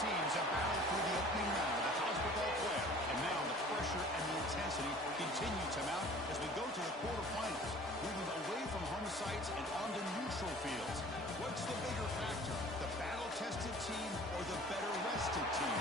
teams have battled through the opening round of the college football playoff, and now the pressure and the intensity continue to mount as we go to the quarterfinals, moving away from home sites and onto neutral fields. What's the bigger factor, the battle-tested team or the better-rested team?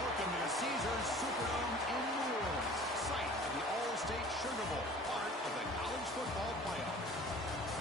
Welcome to Caesars Superdome in New Orleans, site of the All-State Sugar Bowl, part of the college football playoff.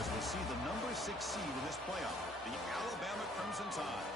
As we see the number 6 seed in this playoff, the Alabama Crimson Tide,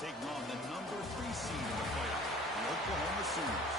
taking on the number 3 seed in the playoff, the Oklahoma Sooners.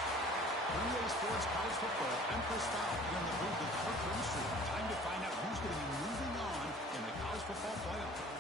3A Sports College Football, I'm Chris Fowl, here in the booth with Kirk Grimstree. Time to find out who's going to be moving on in the college football playoff.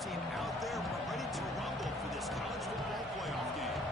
Team out there, we're ready to rumble for this college football playoff game.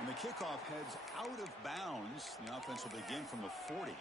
And the kickoff heads out of bounds. The offense will begin from the 40.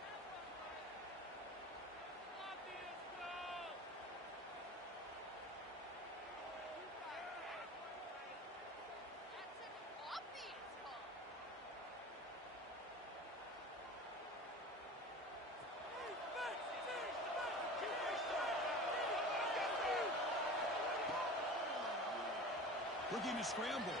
Looking to scramble.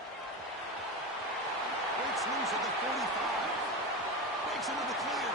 Breaks loose at the 45. Breaks into the clear.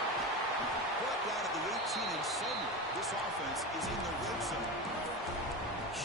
Brought out of the 18 and suddenly this offense is in the red zone.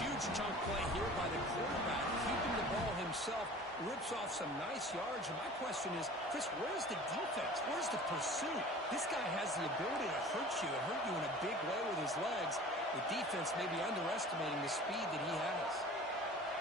Huge chunk play here by the quarterback. Keeping the ball himself. Rips off some nice yards. And my question is, Chris, where's the defense? Where's the pursuit? This guy has the ability to hurt you and hurt you in a big way with his legs. The defense may be underestimating the speed that he has.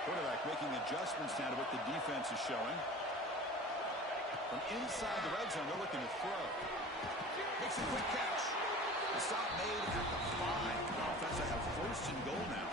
Quarterback making adjustments now to what the defense is showing. From inside the red zone, they're looking to throw. Makes a quick catch. The stop made at the 5. The offense will have first and goal now.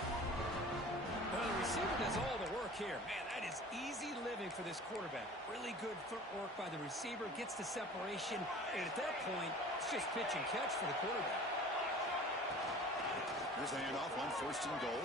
Well, the receiver does all the work here. Man, that is easy living for this quarterback. Really good footwork by the receiver. Gets the separation. And at that point, it's just pitch and catch for the quarterback. Here's the handoff on first and goal.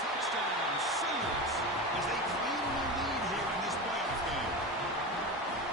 Touchdown, Sooners, as they claim the lead here in this playoff game.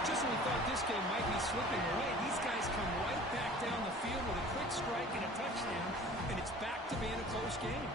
Just when we thought this game might be slipping away, these guys come right back down the field with a quick strike and a touchdown, and it's back to being a close game.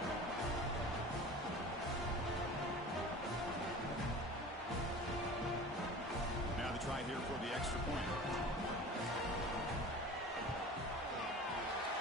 Now the try here for the extra point.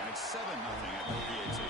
And it's 7-0 at the PAT.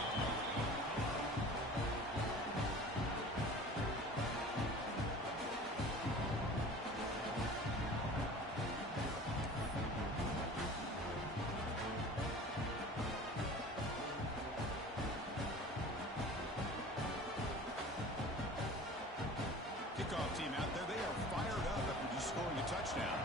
Kickoff team out there, they are fired up after just scoring a touchdown.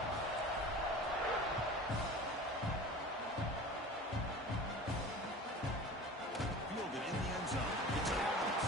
Fielded in the end zone. It's Adams.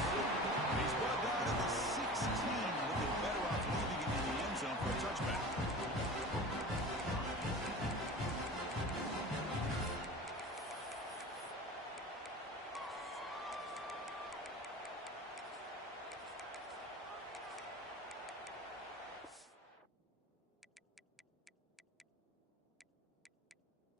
He's brought down to the 16. Looking better off leaving it in the end zone for a touchback.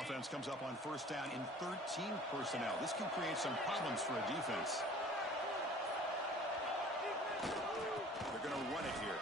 Offense comes up on first down in 13 personnel. This can create some problems for a defense. They're going to run it here.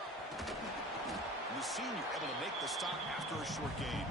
the senior able to make the stop after a short gain.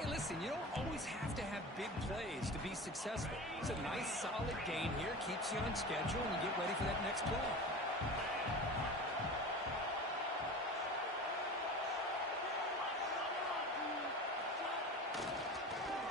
Hey, listen, you don't always have to have big plays to be successful. It's a nice, solid gain here. Keeps you on schedule, and you get ready for that next play.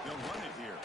They'll run it here.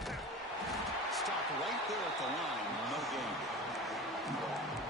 Stop right there at the line. No gain.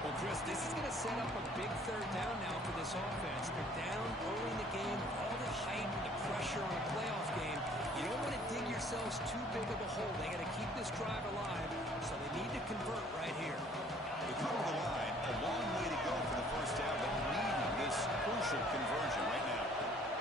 Well, Chris, this is going to set up a big third down now for this offense. They're down early in the game. All the hype and the pressure on a playoff game. You don't want to dig yourselves too big of a hole. They got to keep this drive alive, so they need to convert right here. They come to the line. A long way to go for the first down, but needing this crucial conversion right now.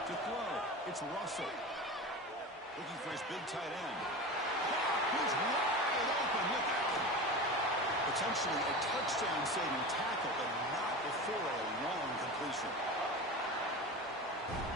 To throw, it's Russell. Looking for his big tight end. He's wide open. Look out. Potentially a touchdown-saving tackle, but not before a long completion.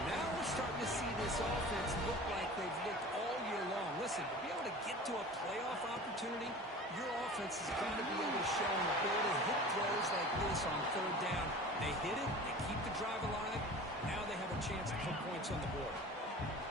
Now we're starting to see this offense look like they've looked all year long. Listen, to be able to get to a playoff opportunity, your offense has got to be able to show an ability to hit throws like this on third down. They hit it, they keep the drive alive. Now they have a chance to put points on the board.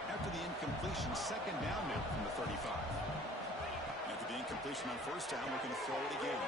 After the incompletion, second down now from the 35. After the incompletion on first down, looking to throw it again.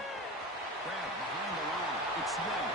Grab behind the line. It's Young.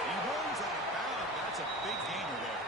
He runs out of bounds. That's a big gainer there.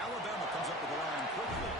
Alabama comes up with the line quickly.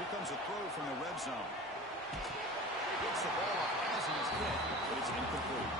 Here comes a throw from the red zone. Gets the ball off as he's hit, but it's incomplete.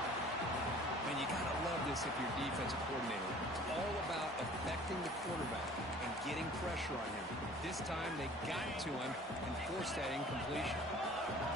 Man, you got to love this if you're defensive coordinator. It's all about affecting the quarterback and getting pressure on him. This time they got to him and forced that incompletion.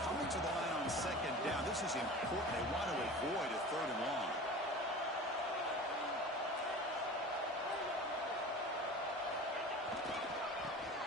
Coming to the line on second down. This is important. They want to avoid a third and long.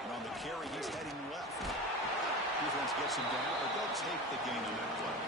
And on the carry, he's heading left. Defense gets him down, but they'll take the gain on that play.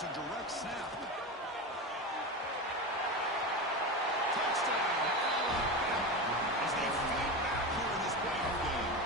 A direct snap. Touchdown, Alabama, as they fight back here in this playoff game.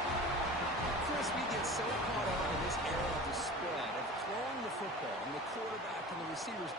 Chris, we get so caught up in this era of the spread, of throwing the football, and the quarterback and the receivers.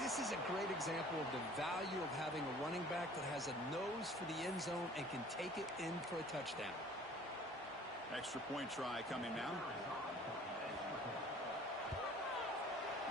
This is a great example of the value of having a running back that has a nose for the end zone and can take it in for a touchdown. Extra point try coming now.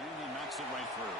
And he knocks it right through.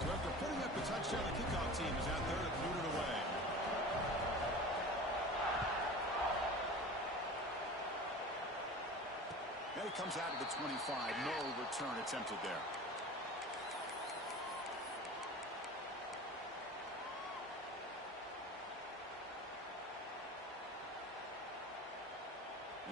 So after putting up the touchdown, the kickoff team is out there to boot it away. Then he comes out of the 25. No return attempted there.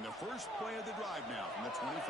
And the first play of the drive now from the 25.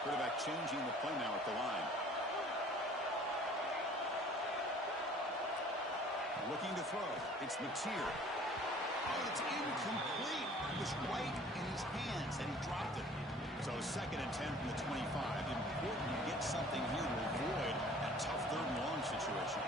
Quarterback changing the play now at the line. Looking to throw. It's Mateer. Oh, it's incomplete. It was right in his hands, and he dropped it. So second and 10 from the 25. Important to get something here to avoid that tough third and long situation.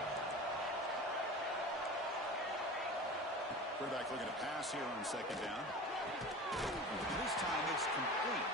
Quarterback looking to pass here on second down. And this time it's complete.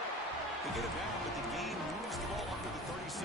They get it down, but the gain moves the ball up to the 36.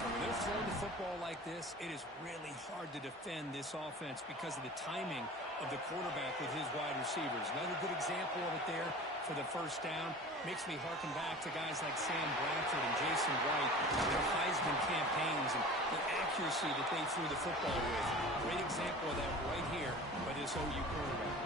When they're throwing the football like this, it is really hard to defend this offense because of the timing of the quarterback with his wide receivers. Another good example of it there for the first down. Makes me harken back to guys like Sam Bradford and Jason White, their Heisman campaigns and the accuracy that they threw the football with. Great example of that right here by this OU quarterback.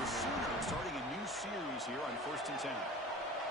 The Sooners starting a new series here on 1st and 10.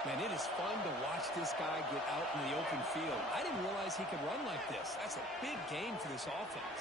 Man, it is fun to watch this guy get out in the open field. I didn't realize he could run like this. That's a big game for this offense.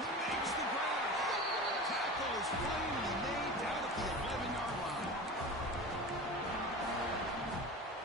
He makes the grab. Tackle is finally made down at the 11-yard line.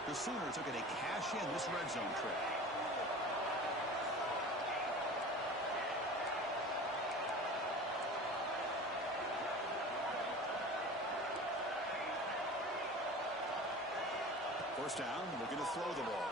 The Sooners are going to cash in this red zone trip. First down, looking to throw the ball.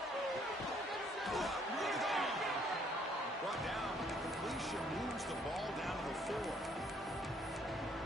Brought down. The completion moves the ball down to the 4.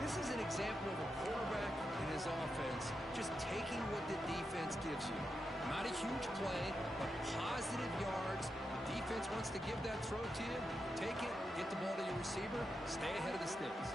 This is an example of a quarterback in his offense just taking what the defense gives you. Not a huge play, but positive yards. The defense wants to give that throw to you. Take it, get the ball to your receiver, stay ahead of the sticks.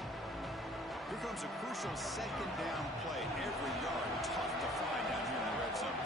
Here comes a crucial second down play. Every yard tough to find down here in the red zone.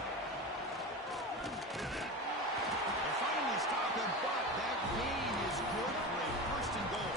They finally stop him, but that gain is good for a first and goal.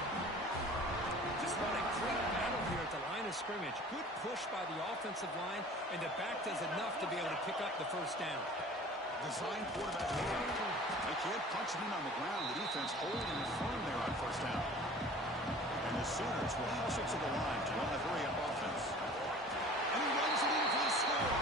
Just what a great battle here at the line of scrimmage. Good push by the offensive line, and the back does enough to be able to pick up the first down. Design quarterback. They can't punch it in on the ground. The defense holding firm there on first down. And the Sooners will hustle to the line to run the hurry-up offense. And he runs it in for the score.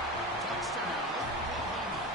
Touchdown, Oklahoma.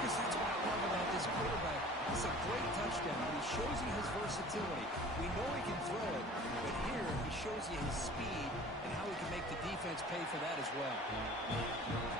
Because that's what I love about this quarterback. It's a great touchdown. He shows you his versatility. We know he can throw it, but here he shows you his speed and how he can make the defense pay for that as well.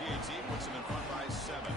PAT puts him in front by 7.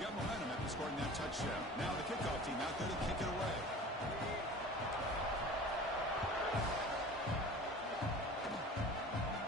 Got momentum after scoring that touchdown. Now the kickoff team out there to kick it away.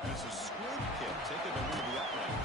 And it's a squib kick taken by one of the upright.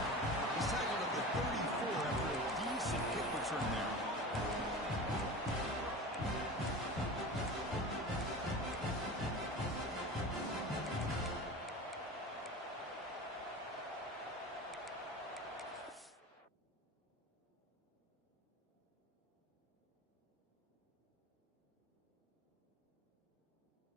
He's tackled at the 34 after a decent kick return there.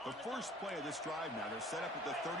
The first play of this drive now, they're set up at the 34.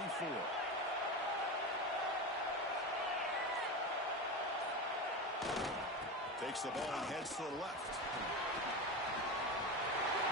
Takes the ball and heads to the left.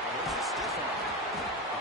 There's a stiff arm.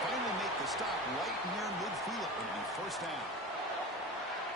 Finally make the stop right near midfield. It'll be first down.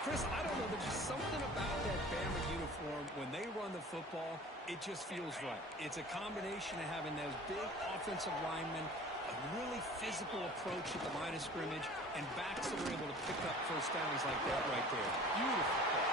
Chris, I don't know, there's just something about that Bama uniform. When they run the football, it just feels right. It's a combination of having those big offensive linemen, a really physical approach at the line of scrimmage, and backs that are able to pick up first downs like that right there. Beautiful play.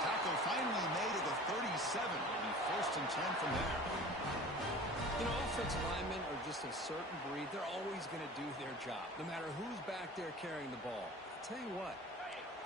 Tackle finally made at the 37. It'll be first and 10 from there. You know, offensive linemen are just a certain breed. They're always going to do their job, no matter who's back there carrying the ball. I'll tell you what,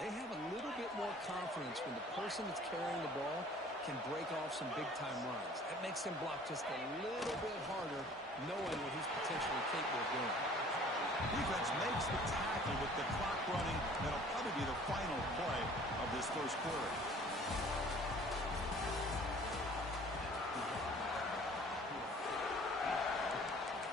they have a little bit more confidence when the person that's carrying the ball can break off some big-time runs. That makes them block just a little bit harder, knowing what he's potentially capable of doing. Defense makes the tackle with the clock running. That'll probably be the final play of this first quarter.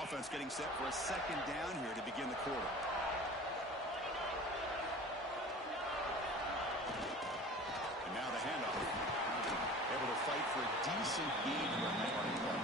Offense getting set for a second down here to begin the quarter. And now the handoff. Able to fight for a decent gain on that running play.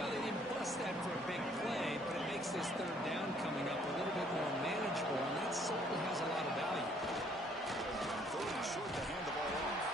Well, they didn't bust that for a big play, but it makes this third down coming up a little bit more manageable, and that certainly has a lot of value. And third and short to hand the ball off.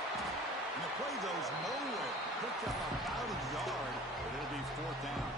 And the play goes nowhere. Picked up about a yard, but it'll be fourth down.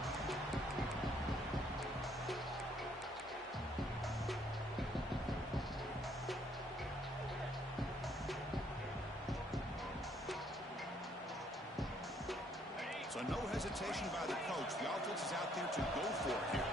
So no hesitation by the coach. The offense is out there to go for it here.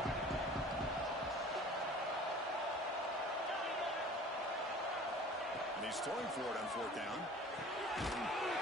And he's throwing for it on fourth down.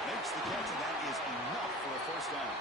Makes the catch, and that is enough for a first down.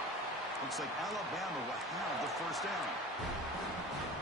Looks like Alabama will have the first down.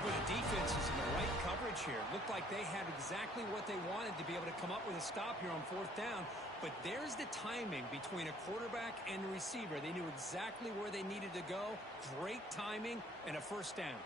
Well, the defense is in the right coverage here. Looked like they had exactly what they wanted to be able to come up with a stop here on fourth down. But there's the timing between a quarterback and the receiver. They knew exactly where they needed to go. Great timing and a first down.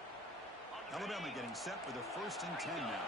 Alabama getting set for the first and 10 now.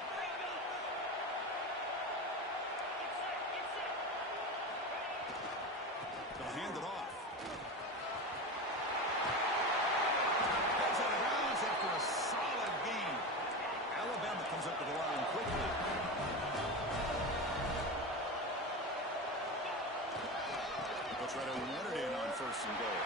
try to run it in on 1st and goal.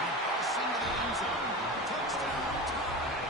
He busts into the end zone. Touchdown, tie.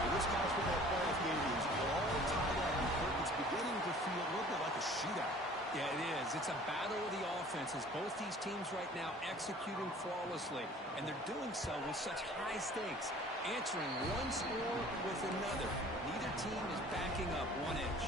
Well, this college football playoff game is all tied up, and it's beginning to feel a little bit like a shootout. Yeah, it is. It's a battle of the offenses. Both these teams right now executing flawlessly, and they're doing so with such high stakes, answering one score with another. Neither team is backing up 1 inch.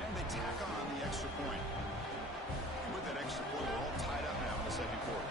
And they tack on the extra point. And with that extra point, we're all tied up now in the 2nd quarter.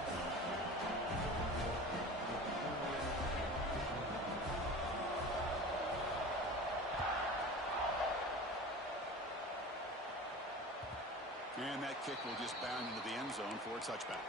And that kick will just bound into the end zone for a touchback.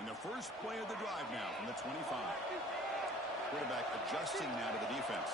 And the first play of the drive now from the 25. Quarterback adjusting now to the defense.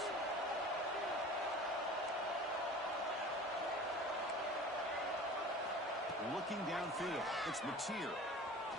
Looking downfield. It's Mateer.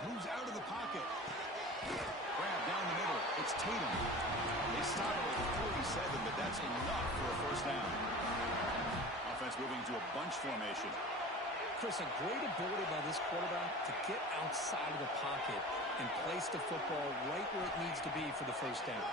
Moves out of the pocket. Grab down the middle. It's Tatum. They stop it at 47, but that's enough for a 1st down. Offense moving to a bunch formation. Chris, a great ability by this quarterback to get outside of the pocket and place the football right where it needs to be for the 1st down.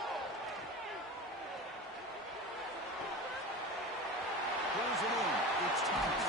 Pulls it in. It's Thomas.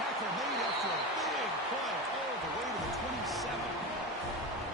Tackle made after a big play all the way to the 27.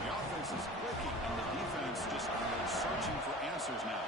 The offense is clicking, and the defense just searching for answers now.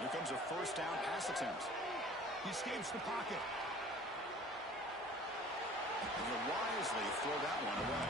Here comes a 1st down pass attempt. He escapes the pocket. And he'll wisely throw that one away.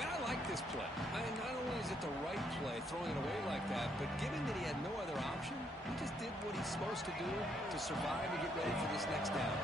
Man, I like this play. Not only is it the right play, throwing it away like that, but given that he had no other option, he just did what he's supposed to do to survive and get ready for this next down.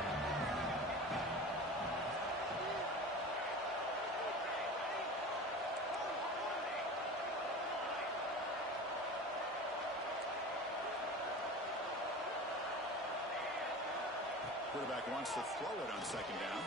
Quarterback wants to throw it on 2nd down.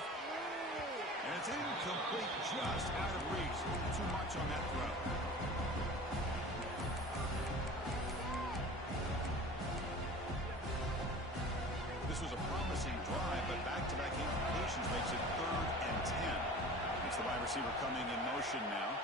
And it's incomplete, just out of reach. Too much on that throw. This was a promising drive, but back-to-back incompletions makes it 3rd and 10. It's the wide receiver coming in motion now.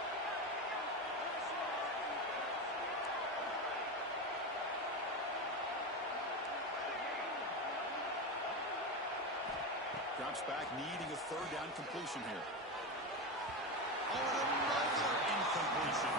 Drops back, needing a 3rd down completion here. Oh, and another incompletion.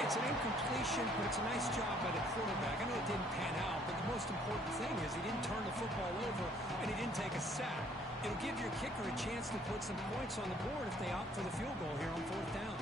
It's an incompletion, but it's a nice job by the quarterback. I know it didn't pan out, but the most important thing is he didn't turn the football over, and he didn't take a sack. It'll give your kicker a chance to put some points on the board if they opt for the field goal here on 4th down.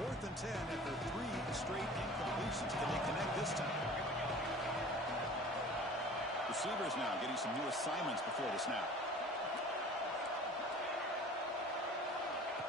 4th and 10 after 3 straight incompletions. Can they connect this time? Receivers now getting some new assignments before the snap.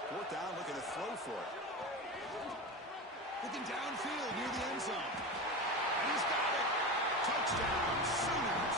4th down, looking to throw for it. Looking downfield near the end zone. And he's got it. Touchdown, Sooners.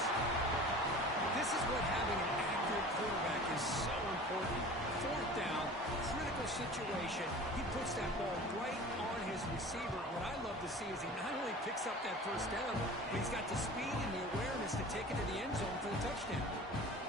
This is what having an accurate quarterback is so important. 4th down, critical situation. He puts that ball right on his receiver. What I love to see is he not only picks up that 1st down, but he's got the speed and the awareness to take it to the end zone for the touchdown.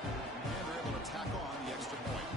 And they're able to tack on the extra point.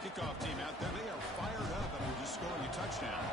Kickoff team out there. They are fired up after just scoring a touchdown.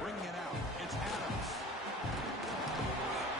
Bringing it out. It's Adams.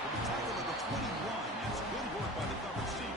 With the tackle at the 21. That's good work by the coverage team.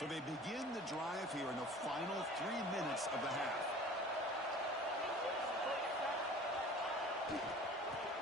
So they begin the drive here in the final 3 minutes of the half.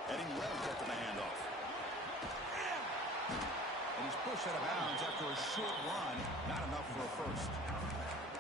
Heading left after the handoff. he's pushed out of bounds after a short run. Not enough for a first.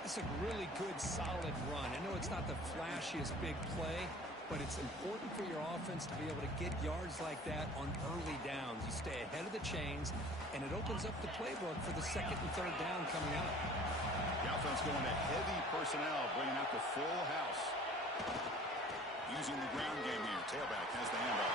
It's a really good, solid run. I know it's not the flashiest big play, but it's important for your offense to be able to get yards like that on early downs. You stay ahead of the chains, and it opens up the playbook for the second and third down coming up. The offense going to heavy personnel, bringing out the full house. Using the ground game here. Tailback has the handoff.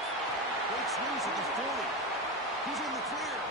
Great swings at the 40. He's in the clear.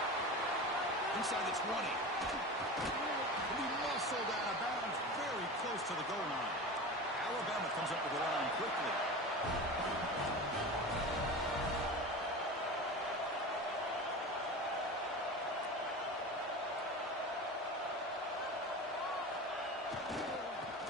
Inside the 20. He muscled out of bounds very close to the goal line. Alabama comes up with the line quickly.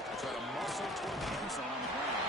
They try to muscle toward the end zone on the ground.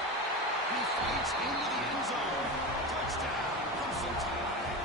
He fights into the end zone. Touchdown, Crimson Tide.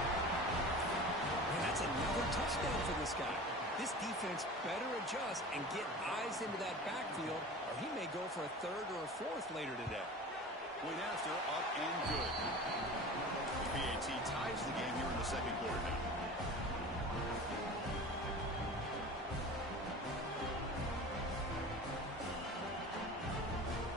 And that's another touchdown for this guy. This defense better adjust and get eyes into that backfield, or he may go for a third or a fourth later today. Point after, up and good. The PAT ties the game here in the second quarter now.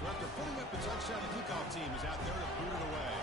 So after putting up the touchdown, the kickoff team is out there to boot it away.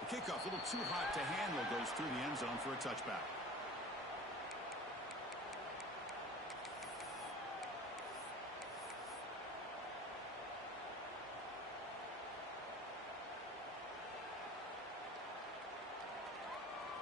The kickoff, a little too hot to handle, goes through the end zone for a touchback.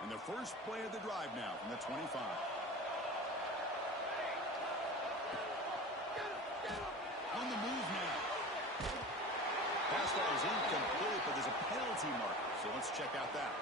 And the first play of the drive now from the 25. On the move now. Pass ball is incomplete, but there's a penalty marker, so let's check out that.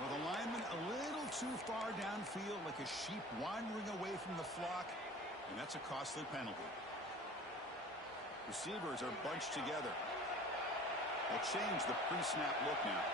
Well, the lineman a little too far downfield, like a sheep wandering away from the flock, and that's a costly penalty. Receivers are bunched together. They'll change the pre-snap look now.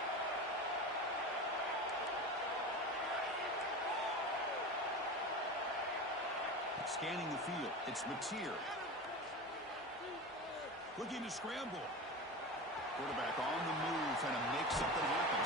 Scanning the field, it's Mateer. Looking to scramble. Quarterback on the move, trying to make something happen.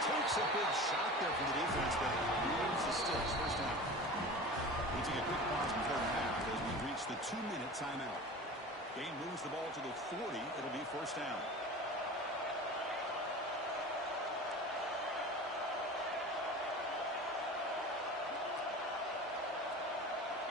Takes a big shot there from the defense, but moves the sticks. First down. We take a quick pause before the half as we reach the 2-minute timeout. Game moves the ball to the 40. It'll be first down.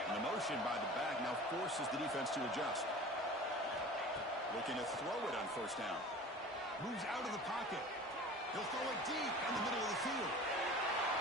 And the motion by the back now forces the defense to adjust. Looking to throw it on first down. Moves out of the pocket. He'll throw it deep in the middle of the field.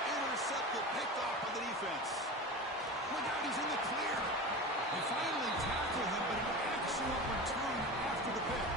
Intercepted, picked off by the defense. Look out, he's in the clear. They finally tackle him, but an excellent return after the pick.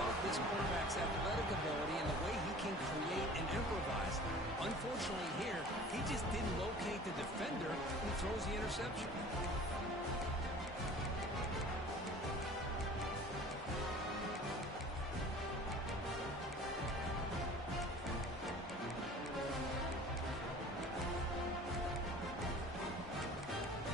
Love this quarterback's athletic ability and the way he can create and improvise. Unfortunately here, he just didn't locate the defender and throws the interception.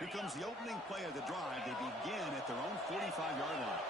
Here comes the opening play of the drive. They begin at their own 45-yard line.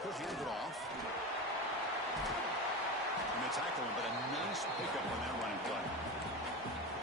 Push it off. And they tackle him, but a nice pickup on that running play.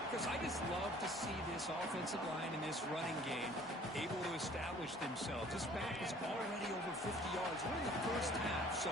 Because I just love to see this offensive line and this running game able to establish themselves. This back is already over 50 yards. We're in the first half, so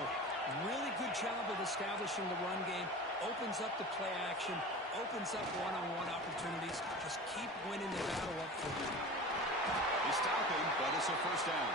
really good job of establishing the run game. Opens up the play action, opens up one-on-one opportunities. Just keep winning the battle up front. They stop him, but it's a first down.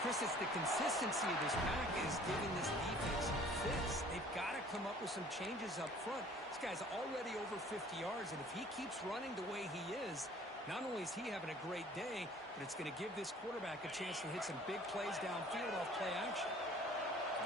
Chris, it's the consistency of this back is giving this defense fits. They've got to come up with some changes up front. This guy's already over 50 yards, and if he keeps running the way he is, not only is he having a great day, but it's going to give this quarterback a chance to hit some big plays downfield off play action.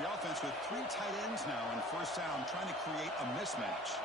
The offense with 3 tight ends now on first down, trying to create a mismatch.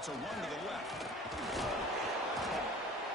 It's a run to the left.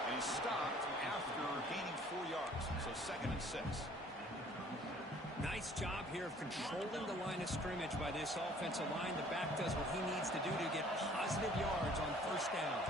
And he's stopped after gaining 4 yards. So 2nd and 6. Nice job here of controlling the line of scrimmage by this offensive line. The back does what he needs to do to get positive yards on 1st down.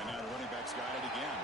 And now the running back's got it again.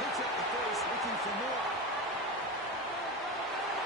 Picks up the face, looking for more.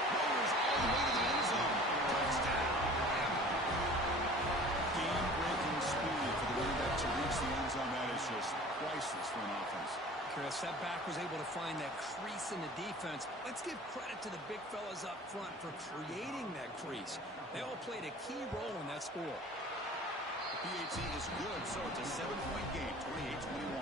Rolls all the way to the end zone. Touchdown. Game-breaking speed for the running back to reach the end zone. That is just priceless for an offense. Chris, that back was able to find that crease in the defense. Let's give credit to the big fellas up front for creating that crease. They all played a key role in that score. The PAT is good, so it's a 7-point game, 28-21.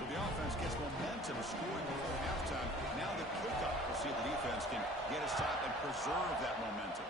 So the offense gets momentum scoring before halftime. Now the kickoff. We'll see if the defense can get a stop and preserve that momentum.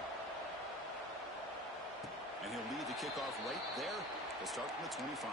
And he'll lead the kickoff right there. They'll start from the 25.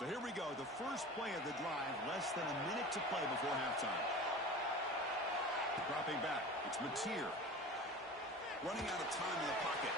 So here we go. The first play of the drive. Less than a minute to play before halftime. Dropping back. It's Mateer. Running out of time in the pocket.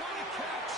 What a catch!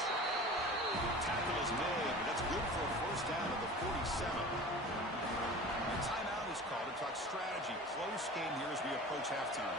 Tackle is made, but that's good for a first down at the 47. A timeout is called to talk strategy. Close game here as we approach halftime.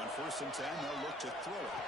On 1st and 10, they'll look to throw it.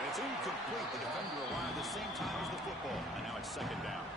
And it's incomplete. The defender arrived the same time as the football, and now it's 2nd down.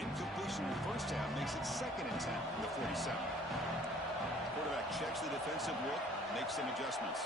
Incompletion in 1st down makes it 2nd and 10 from the 47. Quarterback checks the defensive look, makes some adjustments.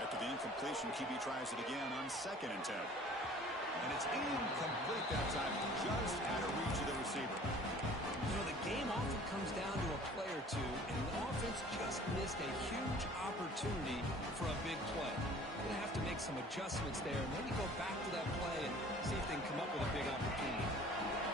After the incompletion, QB tries it again on 2nd and 10. And it's incomplete that time, just out of reach of the receiver. You know, the game often comes down to a play or two, and the offense just missed a huge opportunity for a big play. They're going to have to make some adjustments there, maybe go back to that play and see if they can come up with a big opportunity.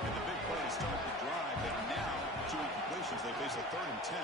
And the big play to start the drive, but now 2 incompletions. They face a 3rd and 10.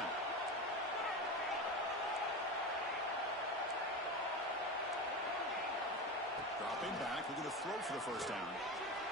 Dropping back, looking to throw for the first down.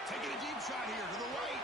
Taking a deep shot here to the right.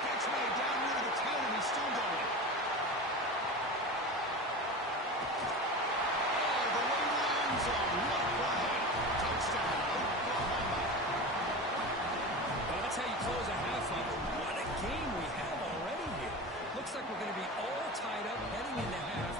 Catch made down near the 10, and he's still going. Oh, the way to the end zone. What a play. Touchdown, Oklahoma. Well, that's how you close a half up. What a game we have already here. Looks like we're going to be all tied up heading into half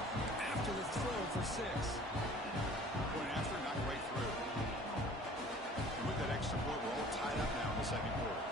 after the throw for 6. Point after, not right through. And with that extra point, we're all tied up now in the 2nd quarter.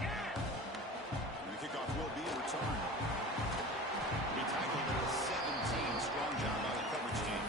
And the kickoff will be a return. He tackled at a 17. Strong job by the coverage team.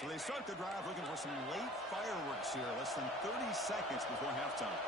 So they start the drive looking for some late fireworks here. Less than 30 seconds before halftime.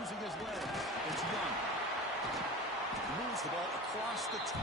Using his leg. It's Young. Moves the ball across the 20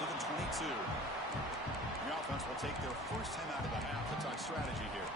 to the 22. The offense will take their first time out of the half to talk strategy here.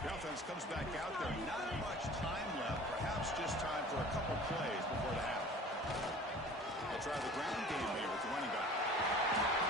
The offense comes back out there. Not much time left. Perhaps just time for a couple plays before the half. They'll try the ground game here with the running back.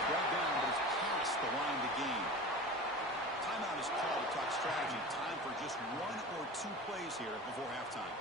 Brought down, but it's past the line to gain. Timeout is called to talk strategy. Time for just 1 or 2 plays here before halftime.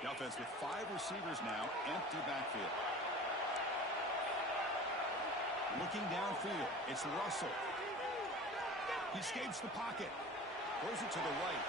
The offense with 5 receivers now, empty backfield. Looking downfield, it's Russell. He escapes the pocket. Throws it to the right.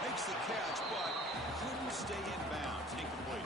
Makes the catch, but couldn't stay in bounds. Incomplete.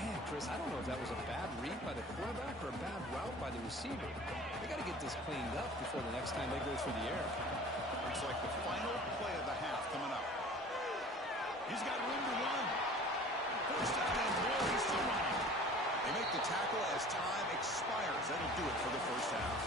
Man, Chris, I don't know if that was a bad read by the quarterback or a bad route by the receiver. They got to get this cleaned up before the next time they go through the air. Looks like the final play of the half coming up. He's got room to run. First down and more. He's still running. They make the tackle as time expires. That'll do it for the first half.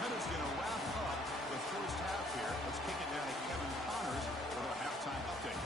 Minutes going to wrap up the first half here. Let's kick it down to Kevin Connors for the halftime update.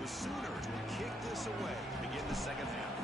The Sooners will kick this away to begin the second half.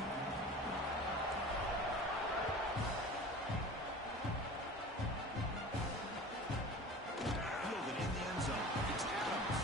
Fielded in the end zone. It's Adams.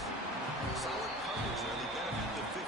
Solid coverage there. They get him at the 15.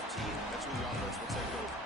That's when the offense will take over.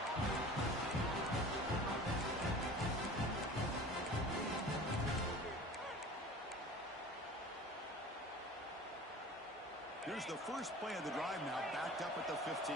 Here's the first play of the drive now, backed up at the 15.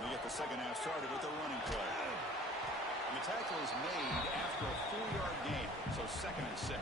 We get the second half started with a running play. The tackle is made after a 4-yard gain, so 2nd and 6.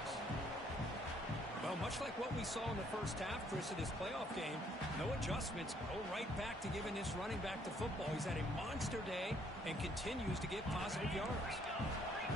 Well, much like what we saw in the first half, Chris, of this playoff game, no adjustments. Go right back to giving this running back to football. He's had a monster day and continues to get positive yards.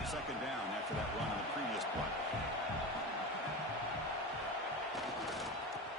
Second down after that run on the previous play.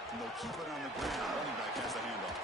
And they'll keep it on the ground. Running back has the handoff.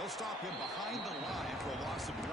They'll stop him behind the line for a loss of 1.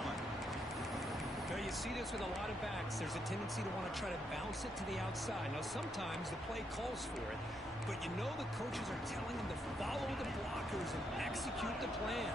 There you see this with a lot of backs. There's a tendency to want to try to bounce it to the outside. Now, sometimes the play calls for it, but you know the coaches are telling them to follow the blockers and execute the plan.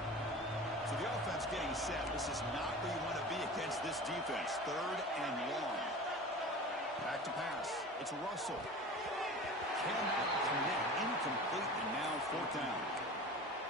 So the offense getting set. This is not where you want to be against this defense. 3rd and long. Back to pass. It's Russell. Cannot connect. Incomplete, and now 4th down.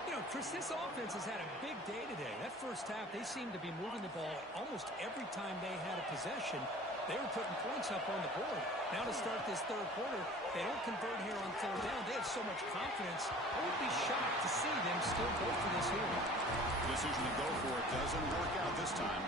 You know, Chris, this offense has had a big day today. That first half, they seemed to be moving the ball almost every time they had a possession. They were putting points up on the board. Now to start this third quarter, they don't convert here on 3rd down. They have so much confidence. I would be shocked to see them still go for this here. The decision to go for it doesn't work out this time.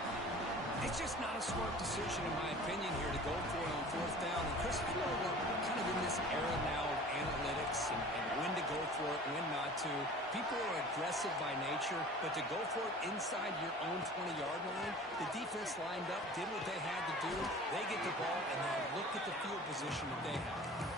It's just not a smart decision, in my opinion, here to go for it on 4th down. And, Chris, I know we're kind of in this era now of analytics and when to go for it, when not to. People are aggressive by nature, but to go for it inside your own 20-yard line, the defense lined up, did what they had to do. They get the ball, and now look at the field position that they have.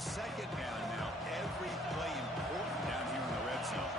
Second down now. Every play important down here in the red zone.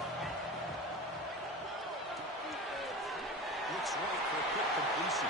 Looks right for a quick completion.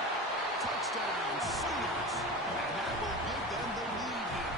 Touchdown, Sooners. And that will give them the lead now.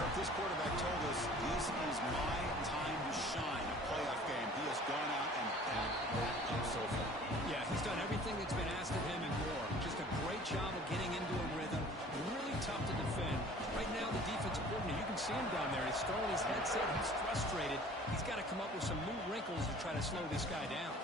Kirk, this quarterback told us this is my time to shine. A playoff game. He has gone out and backed that up so far. Yeah, he's done everything that's been asked of him and more. Just a great job of getting into a rhythm. Really tough to defend. Right now, the defensive coordinator, you can see him down there. He's throwing his headset. He's frustrated. He's got to come up with some new wrinkles to try to slow this guy down.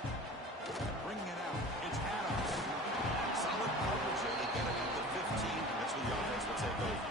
Bringing it out. It's Adams. Solid coverage there. They get him at the 15. That's where the offense will take over.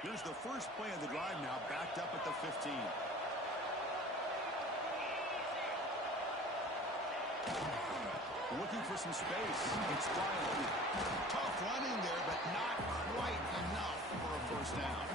Here's the first play of the drive now, backed up at the 15. Looking for some space. It's Wiley. Tough running there, but not quite enough for a first down.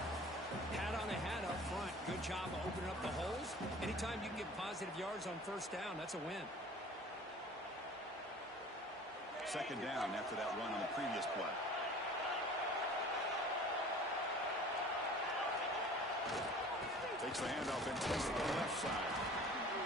Hat on a hat up front. Good job of opening up the holes. Anytime you can get positive yards on 1st down, that's a win. Second down after that run on the previous play. Takes the handoff and takes it to the left side.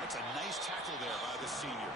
That's a nice tackle there by the senior.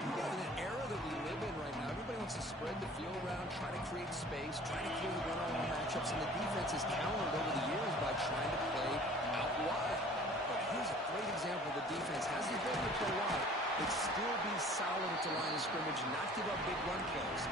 Yeah, in an era that we live in right now, everybody wants to spread the field around, try to create space, try to clear the one-on-one matchups, and the defense has countered over the years by trying to play out wide. But here's a great example. The defense has the ability to play wide, but still be solid at the line of scrimmage, not give up big run plays.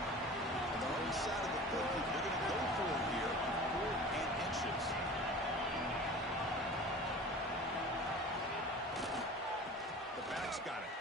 On the right side of the field, they're going to go for it here on 4th and inches. The back's got it.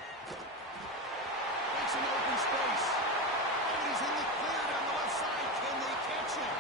Makes an open space. And he's in the clear down the left side. Can they catch him?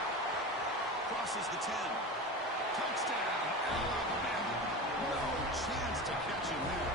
Crosses the 10. Touchdown, Alabama. No chance to catch him there.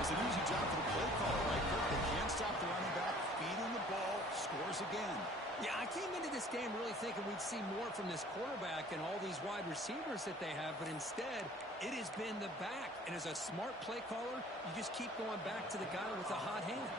It's an easy job for the play caller, right, Kirk? They can't stop the running back, feeding the ball, scores again. Yeah, I came into this game really thinking we'd see more from this quarterback and all these wide receivers that they have, but instead, it has been the back. And as a smart play caller, you just keep going back to the guy with the hot hand.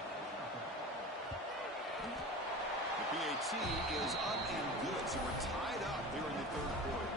The PAT is up and good, so we're tied up here in the third quarter.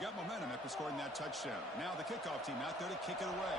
Got momentum after scoring that touchdown. Now the kickoff team out there to kick it away.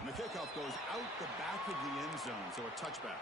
And the kickoff goes out the back of the end zone, so a touchback.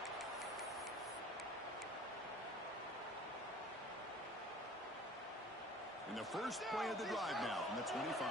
And the first play of the drive now from the 25.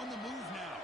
On the move now.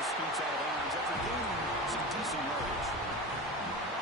Scoots out of bounds after gaining some decent yardage.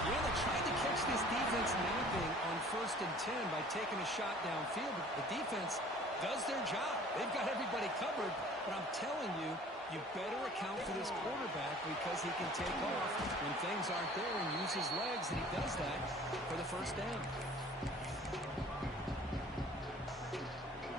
Yeah, they tried to catch this defense napping on 1st and 10 by taking a shot downfield, but the defense does their job. They've got everybody covered, but I'm telling you, you better account for this quarterback because he can take off when things aren't there and use his legs, and he does that for the first down.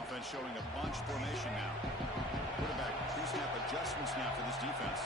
Offense showing a bunch formation now. Quarterback pre-snap adjustments now for this defense.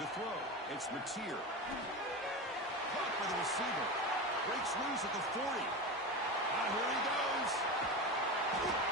To throw, it's Mateer. Caught by the receiver. Breaks loose at the 40. Here he goes.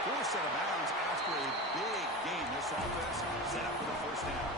Forced out of bounds after a big game. This offense set up for the first down.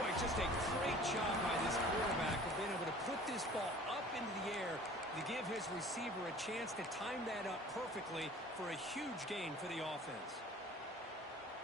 Boy, just a great job by this quarterback of being able to put this ball up into the air to give his receiver a chance to time that up perfectly for a huge gain for the offense.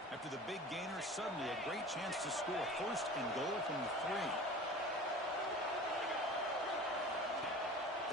After the big gainer, suddenly a great chance to score. First and goal from the 3.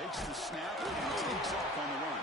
Takes the snap and takes off on the run.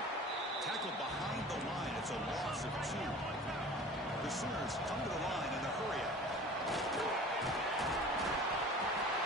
Tackled behind the line. It's a loss of 2. The Sooners come to the line in a hurry up.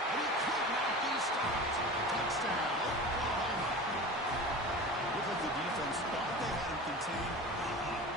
And he could not be stopped. Touchdown, Oklahoma. Looked like the defense thought they had him contained.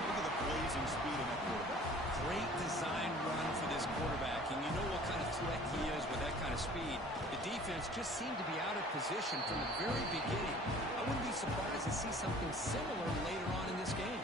Look at the blazing speed of that quarterback. Great design run for this quarterback, and you know what kind of threat he is with that kind of speed. The defense just seemed to be out of position from the very beginning. I wouldn't be surprised to see something similar later on in this game.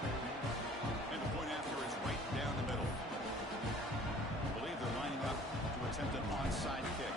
And the point after is right down the middle. I believe they're lining up to attempt an onside kick.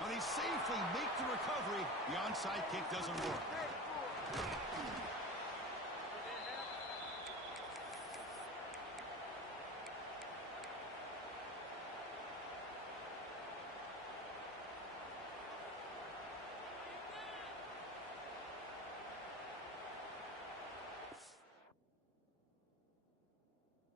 Now they safely make the recovery. The onside kick doesn't work.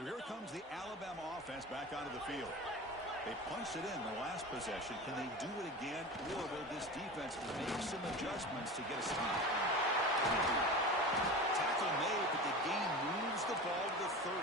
So here comes the Alabama offense back onto the field. They punched it in the last possession. Can they do it again, or will this defense make some adjustments to get a stop? Tackle made, but the game moves the ball to the 30.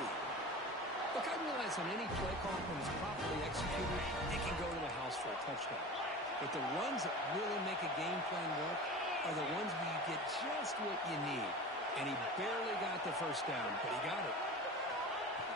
Look, I realize on any play call, when it's properly executed, it can go to the house for a touchdown. But the runs that really make a game plan work are the ones where you get just what you need. And he barely got the first down, but he got it.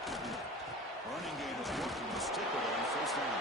Running game is working to stick with it on first down.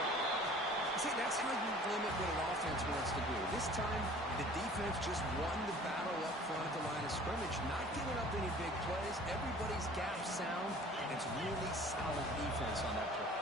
See, that's how you limit what an offense wants to do. This time, the defense just won the battle up front at the line of scrimmage, not giving up any big plays. Everybody's gap sound, and it's really solid defense on that play.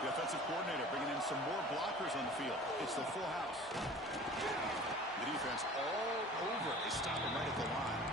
The offensive coordinator bringing in some more blockers on the field. It's gets the full house. The defense all over it. They stop him right at the line.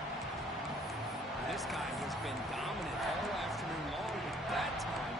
This guy has been dominant all afternoon long, but that time,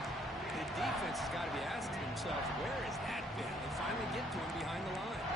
the defense has got to be asking themselves, where has that been? They finally get to him behind the line.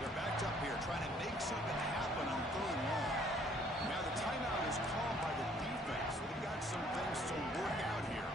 They're backed up here trying to make something happen on 3rd and long. Now the timeout is called by the defense. They've got some things to work out here.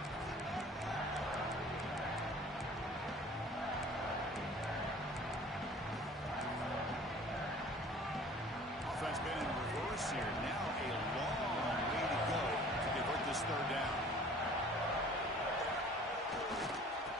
Offense been in reverse here. Now a long way to go to convert this 3rd down.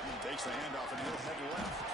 He takes the handoff and he'll head left.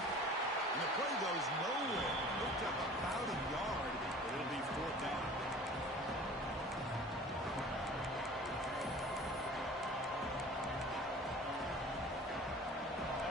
And the play goes nowhere. Looked up about a yard, but it'll be 4th down.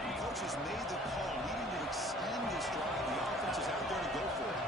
The coach has made the call, needing to extend this drive. The offense is out there to go for it.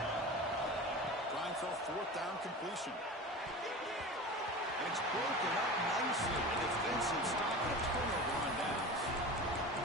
Trying for a 4th down completion. And it's broken up nicely. A defensive stop and a turnover on downs.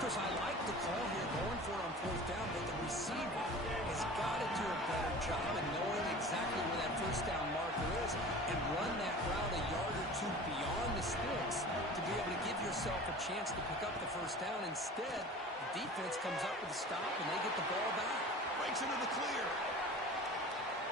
Chris, I like the call here, going for it on 4th down, but the receiver has got to do a better job of knowing exactly where that 1st down marker is and run that route a yard or 2 beyond the splits to be able to give yourself a chance to pick up the 1st down. Instead, the defense comes up with a stop and they get the ball back. Breaks into the clear.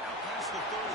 Out past the 30.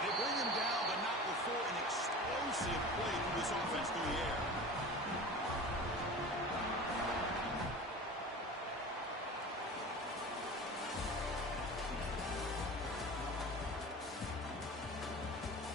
They bring him down, but not before an explosive play through this offense through the air.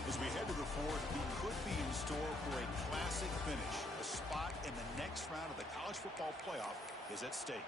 As we head to the 4th, we could be in store for a classic finish. A spot in the next round of the college football playoff is at stake.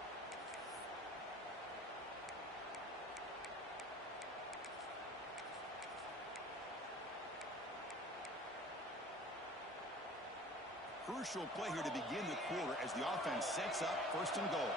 Crucial play here to begin the quarter as the offense sets up 1st and goal.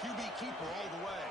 QB keeper all the way.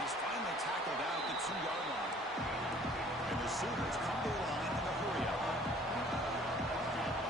He's finally tackled out at the 2-yard line. And the Sooners come to the line in a hurry up.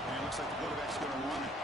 And it looks like the quarterback's going to run it.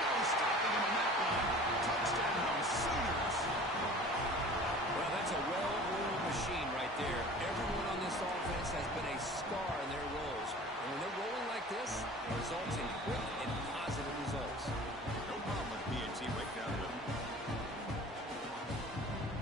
No stopping him on that line. Touchdown, Sooners. Well, that's a well-oiled machine right there. Everyone on this offense has been a star in their roles. And when they're rolling like this, it results in quick and positive results. No problem with PNC right down the middle.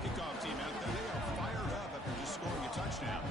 Kickoff team out there. They are fired up after just scoring a touchdown.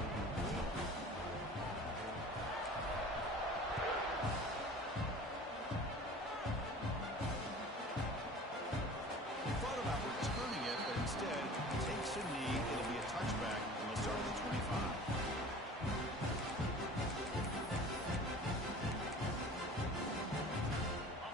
He thought about returning it, but instead takes a knee. It'll be a touchback, and they'll start at the 25.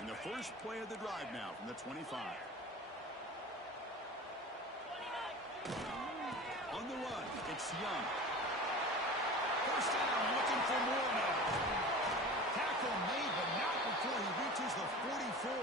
And the first play of the drive now from the 25. On the run, it's Young. 1st down, looking for more now. Tackle made, but not before he reaches the 44.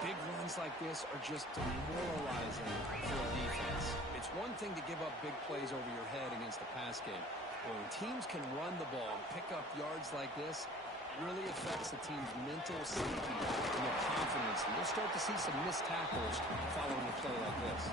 Big runs like this are just demoralizing for a defense. It's one thing to give up big plays over your head against the pass game. But when teams can run the ball and pick up yards like this, it really affects the team's mental safety and their confidence. And you'll start to see some missed tackles following a play like this.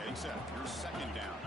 Getting set. Here's 2nd down.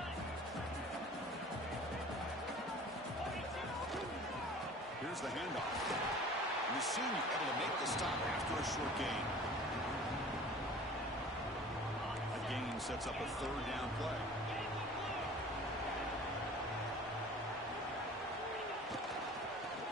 Here's the handoff. And the senior able to make the stop after a short gain. A gain sets up a 3rd down play.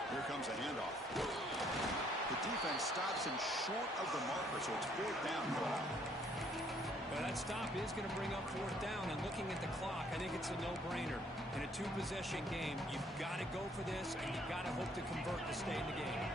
Here comes a handoff. The defense stops him short of the marker, so it's 4th down. Well, that stop is going to bring up 4th down, and looking at the clock, I think it's a no-brainer. In a 2-possession game, you've got to go for this, and you've got to hope to convert to stay in the game.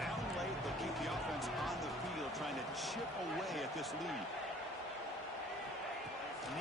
Down late, they'll keep the offense on the field, trying to chip away at this lead.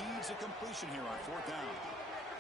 Needs a completion here on 4th down.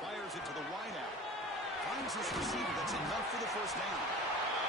Fires it to the wideout. Finds his receiver. That's enough for the 1st down.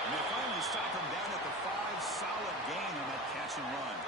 And they finally stop him down at the 5. Solid gain on that catch and run.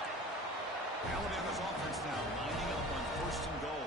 Alabama's offense now lining up on 1st and goal.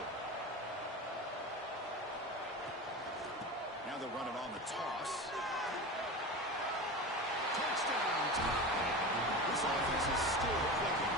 Now rather run it on the toss. Touchdown tie. This offense is still clicking.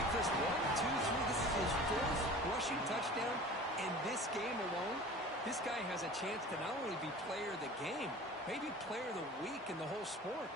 Hey, Chris, 1, 2, 3. This is his 4th rushing touchdown in this game alone. This guy has a chance to not only be player of the game, maybe player of the week in the whole sport.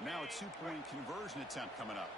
Now a two-point conversion attempt coming up.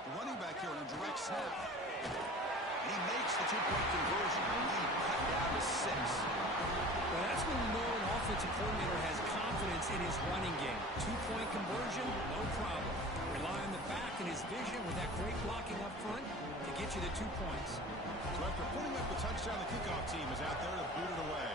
The running back here on a direct snap. And he makes the two-point conversion. The lead cut down to 6. Well, that's when you know an offensive coordinator has confidence in his running game. Two-point conversion, no problem. Rely on the back and his vision with that great blocking up front to get you the 2 points. So after putting up the touchdown, the kickoff team is out there to boot it away.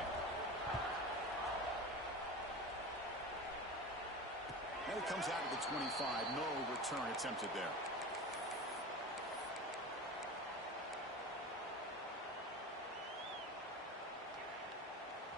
And it comes out of the 25. No return attempted there.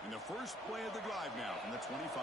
And the first play of the drive now from the 25.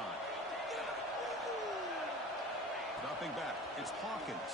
Dropping back, it's Hawkins.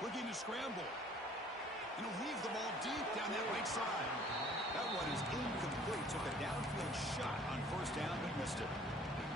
Looking to scramble. And he'll leave the ball deep down that right side. That one is incomplete. Took a downfield shot on first down, but missed it.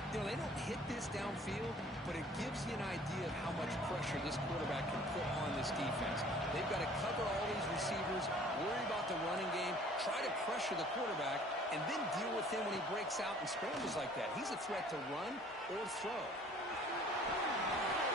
You know, they don't hit this downfield, but it gives you an idea of how much pressure this quarterback can put on this defense. They've got to cover all these receivers, worry about the running game, try to pressure the quarterback, and then deal with him when he breaks out and scrambles like that. He's a threat to run or throw.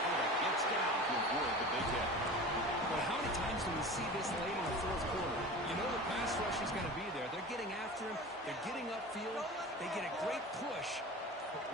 Quarterback gets down to avoid the big hit. Well, how many times do we see this late in the fourth quarter? You know the pass rush is going to be there. They're getting after him. They're getting upfield. They get a great push.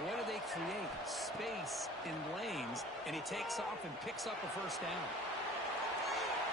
What do they create? Space in lanes, and he takes off and picks up a first down.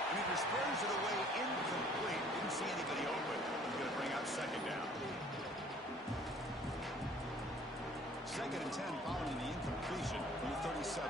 And he disposed it away incomplete. Didn't see anybody open. He's going to bring out second down. 2nd and 10 following the incompletion from the 37.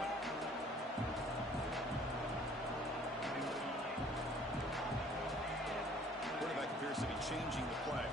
Quarterback appears to be changing the play.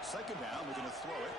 2nd down, we're going to throw it.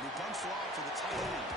And he dumps it off to the tight end.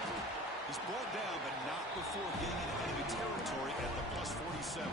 He's brought down, but not before getting into enemy territory at the plus 47.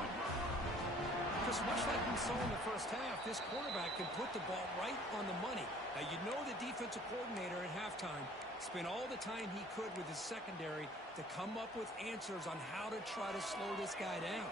Just much like we saw in the first half, this quarterback can put the ball right on the money. Now, you know the defensive coordinator at halftime spent all the time he could with his secondary to come up with answers on how to try to slow this guy down.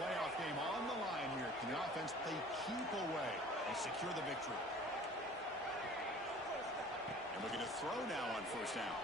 Playoff game on the line here. Can the offense play keep away and secure the victory? And we're going to throw now on first down.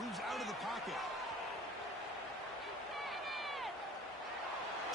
Moves out of the pocket.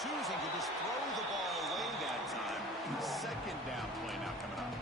Choosing to just throw the ball away that time. 2nd down play now coming up.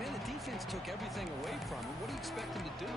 Man, the defense took everything away from him. What do you expect him to do?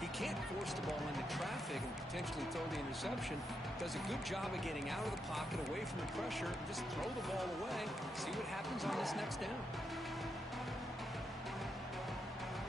He can't force the ball into traffic and potentially throw the interception. Does a good job of getting out of the pocket, away from the pressure. Just throw the ball away. See what happens on this next down.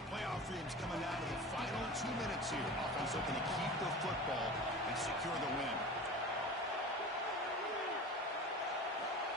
Playoff dreams coming down to the final 2 minutes here. Offense looking to keep the football and secure the win.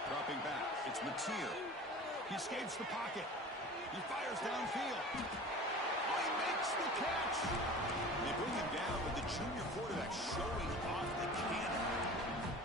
Dropping back, it's Mateer. He escapes the pocket. He fires downfield. Oh, he makes the catch. They bring him down, but the junior quarterback showing off the cannon.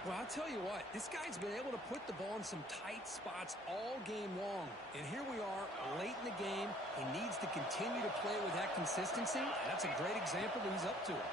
Well, I'll tell you what, this guy's been able to put the ball in some tight spots all game long. And here we are, late in the game. He needs to continue to play with that consistency. That's a great example that he's up to it.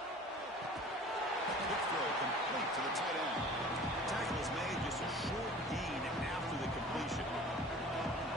Quick throw complete to the tight end. Tackle is made, just a short gain after the completion.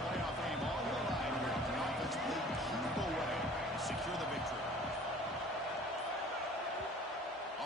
Playoff game on the line here. The offense play keep away and secure the victory.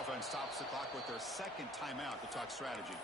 Offense stops the clock with their 2nd timeout to talk strategy.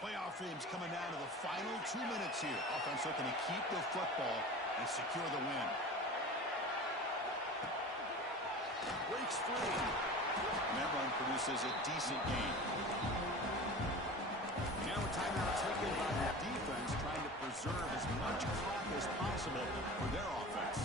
Playoff dreams coming down to the final 2 minutes here. Offense looking to keep the football and secure the win. Breaks free. And that run produces a decent gain. Now a timeout taken by the defense, trying to preserve as much clock as possible for their offense.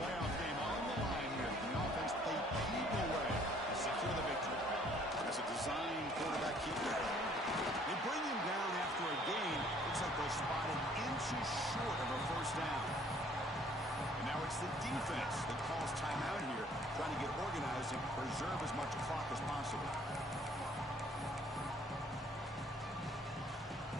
Playoff game on the line here. The offense played keep away to secure the victory. As a design quarterback keeper, they bring him down after a gain. Looks like they'll spot him inches short of a first down. And now it's the defense that calls timeout here, trying to get organized and preserve as much clock as possible.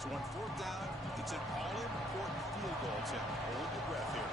So on fourth down, it's an all-important field goal attempt. Hold your breath here.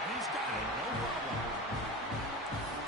And he's got it, no problem.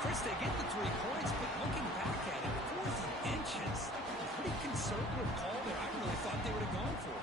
Chris, they get the 3 points, but looking back at it, 4th and inches. Pretty conservative call there. I really thought they would have gone for it.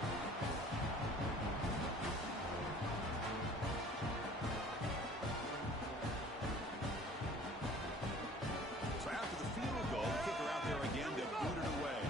So after the field goal, the kicker out there again to boot it away.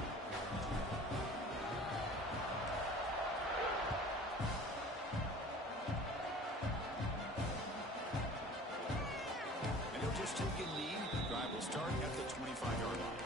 And they'll just take a knee. The drive will start at the 25-yard line.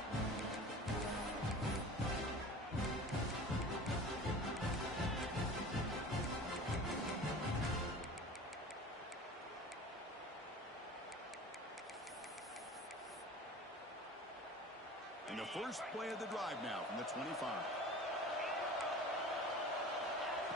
And the first play of the drive now from the 25.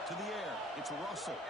To the air, it's Russell.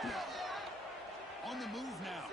On the move now.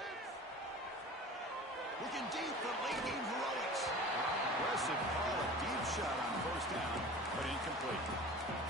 Looking deep for late-game heroics. Aggressive call, a deep shot on first down, but incomplete.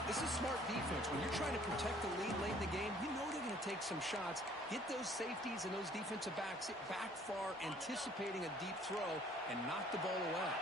This is smart defense. When you're trying to protect the lead late in the game, you know they're going to take some shots, get those safeties and those defensive backs back far, anticipating a deep throw, and knock the ball away.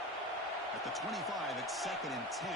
At the 25, it's 2nd and 10.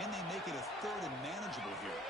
Can they make it a 3rd and manageable here?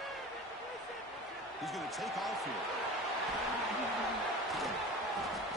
He's going to take off here.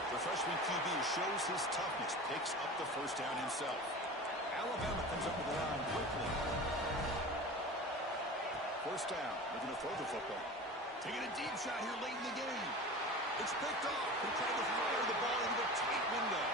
The freshman QB shows his toughness, picks up the first down himself. Alabama comes up with the line quickly. First down, looking to throw the football. Taking a deep shot here late in the game. It's picked off. He tried to fire the ball into a tight window.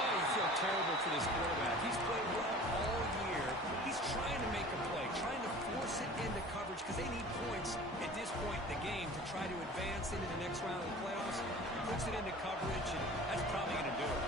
Oh, you feel terrible for this quarterback. He's played well all year. He's trying to make a play, trying to force it into coverage because they need points at this point in the game to try to advance into the next round of the playoffs. He puts it into coverage, and that's probably going to do it.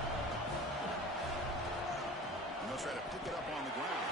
And they'll try to pick it up on the ground.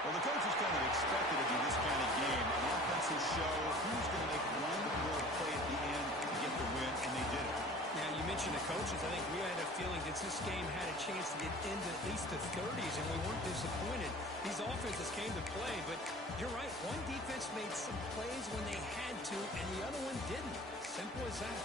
Well, the coaches kind of expected it in this kind of game. An offensive show, who's going to make one more play at the end to get the win, and they did it. Yeah, you mentioned the coaches. I think we had a feeling that this game had a chance to get into at least the 30s, and we weren't disappointed. These offenses came to play, but you're right. One defense made some plays when they had to, and the other one didn't. Simple as that.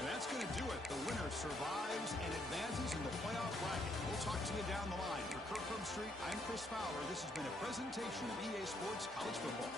And that's going to do it. The winner survives and advances in the playoff bracket. We'll talk to you down the line. For Kirk Street, I'm Chris Fowler. This has been a presentation of EA Sports College Football.